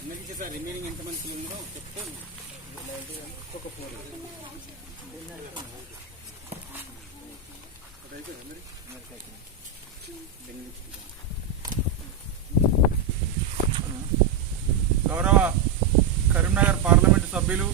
అందరికీ sir remaining ఎంత మంది ఉందో చెప్తే ఒక ఫోన్ గౌరవ కరీంనగర్ పార్లమెంటు సభ్యులు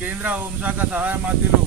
కేంద్ర హోంశాఖ సహాయ మంత్రులు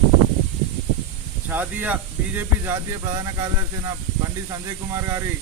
బీజేపీ జాతీయ ప్రధాన కార్యదర్శి అయిన బండి సంజయ్ కుమార్ గారి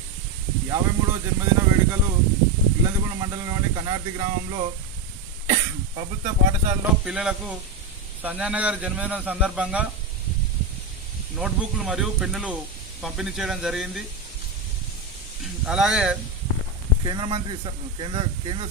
53వ జన్మదిన వేడుకలు ఇల్లందుకుంట మండలంలోని కనార్తి గ్రామంలో ప్రభుత్వ పాఠశాలలో పిల్లలకు సంజయ్ గారి జన్మదినం సందర్భంగా నోట్బుక్లు మరియు పెన్నులు పంపిణీ చేయడం జరిగింది. అలాగే కేంద్ర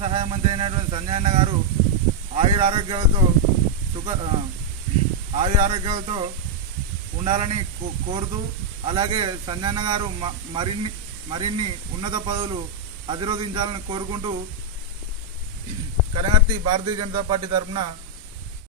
సహాయ మంత్రి అయినటువంటి సంజయ్ గారు ఆయురారోగ్యాలతో ఉండాలని కోరుతూ, అలాగే సంజయ్ గారు మరిన్ని ఉన్నత పదవులు అధిరోధించాలని కోరుకుంటూ కనగర్తి భారతీయ జనతా పార్టీ తరఫున